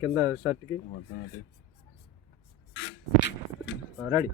కింద షర్ట్కి ready.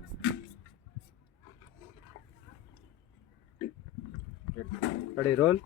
Ready roll.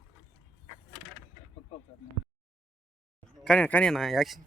కానీ అన్న యాక్షన్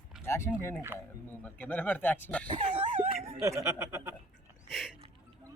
కెమెరా పెడితే యాక్షన్.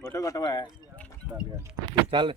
ఫోటో కొట్టవా? చాలు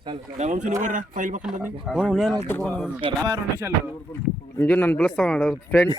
నన్ను పిలుస్తా ఉన్నాడు ఫ్రెండ్.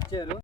ఇచ్చారు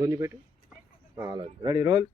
గొంజి పెట్టు. Ready roll.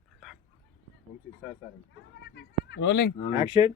Rolling action.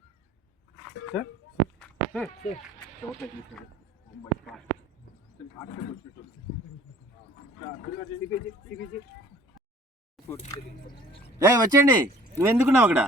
వచ్చండి, నువ్వెందుకున్నావు అక్కడ?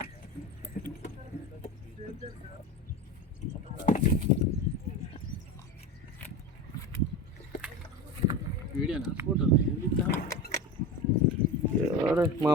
మా